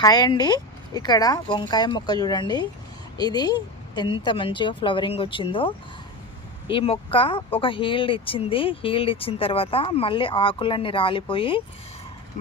Hi అండి. ఇక్కడ వంకాయ మొక్క చూడండి, ఇది ఎంత మంచిగా ఫ్లవరింగ్ వచ్చిందో. ఈ మొక్క ఒక హీల్డ్ ఇచ్చిన తర్వాత మళ్ళీ ఆకులన్నీ రాలిపోయి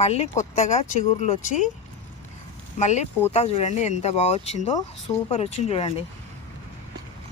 మళ్ళీ కొత్తగా చిగుర్లు వచ్చి మళ్ళీ పూత చూడండి ఎంత బాగా వచ్చిందో. సూపర్ వచ్చింది చూడండి.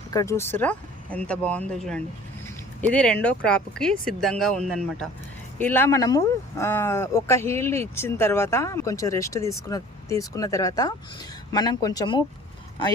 ఇక్కడ చూస్తురా ఎంత బాగుందో చూడండి. ఇది రెండో క్రాప్కి సిద్ధంగా ఉందన్నమాట. ఇలా మనము ఒక హీల్డ్ ఇచ్చిన తర్వాత కొంచెం రెస్ట్ తీసుకున్న తర్వాత మనం కొంచెము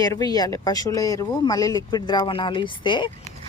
ఎరువు ఇవ్వాలి, పశువుల ఎరువు, మళ్ళీ లిక్విడ్ ద్రావణాలు ఇస్తే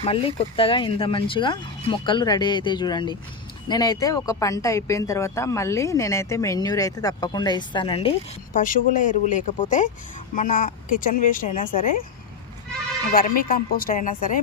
మళ్ళీ కొత్తగా ఇంత మంచిగా మొక్కలు రెడీ అవుతాయి చూడండి. నేనైతే ఒక పంట అయిపోయిన తర్వాత మళ్ళీ నేనైతే మెన్యూర్ అయితే తప్పకుండా ఇస్తానండి. పశువుల ఎరువు లేకపోతే మన కిచెన్ వేస్ట్ అయినా సరే, వర్మీ కంపోస్ట్ అయినా సరే,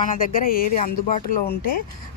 మన దగ్గర ఏది అందుబాటులో ఉంటే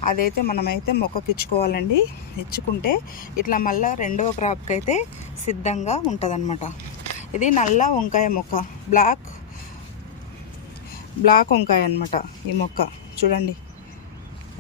అదైతే మనమైతే మొక్కకి ఇచ్చుకోవాలండి. ఇచ్చుకుంటే ఇట్లా మళ్ళీ రెండవ క్రాప్కి అయితే సిద్ధంగా ఉంటుందన్నమాట. ఇది నల్ల వంకాయ మొక్క, బ్లాక్ వంకాయ అన్నమాట. ఈ మొక్క చూడండి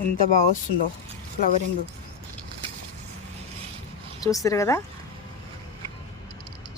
ఎంత బాగా వస్తుందో ఫ్లవరింగ్, చూస్తారు కదా,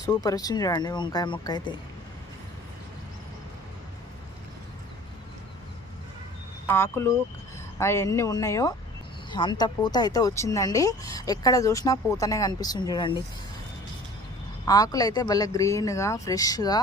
సూపర్ వచ్చింది చూడండి వంకాయ మొక్క అయితే. ఆకులు ఎన్ని ఉన్నాయో అంత పూత అయితే వచ్చిందండి. ఎక్కడ చూసినా పూతనే కనిపిస్తుంది చూడండి. ఆకులు అయితే భలే గ్రీన్గా, ఫ్రెష్గా,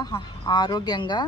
ఆరోగ్యంగా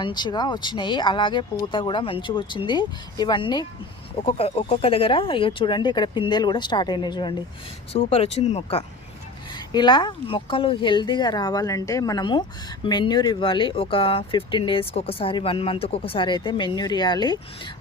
మంచిగా వచ్చినాయి. అలాగే పూత కూడా మంచిగా వచ్చింది. ఇవన్నీ ఒక్కొక్క దగ్గర ఇక చూడండి, ఇక్కడ పిందెలు కూడా స్టార్ట్ అయినాయి చూడండి. సూపర్ వచ్చింది మొక్క. ఇలా మొక్కలు హెల్తీగా రావాలంటే మనము మెన్యూర్ ఇవ్వాలి. ఒక 15 డేస్కి ఒకసారి, 1 మంత్కి ఒకసారి అయితే మెన్యూర్ ఇవ్వాలి.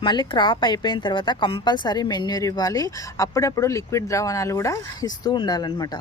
మళ్ళీ క్రాప్ అయిపోయిన తర్వాత కంపల్సరీ మెన్యూర్ ఇవ్వాలి. అప్పుడప్పుడు లిక్విడ్ ద్రావణాలు కూడా ఇస్తూ ఉండాలన్నమాట.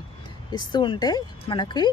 ఇస్తూ ఉంటే మనకి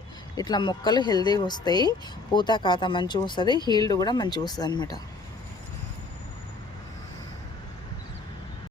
ఇట్లా మొక్కలు హెల్తీగా వస్తాయి, పూత కాత మంచిగా వస్తుంది, హీల్డ్ కూడా మంచిగా వస్తుంది అనమాట.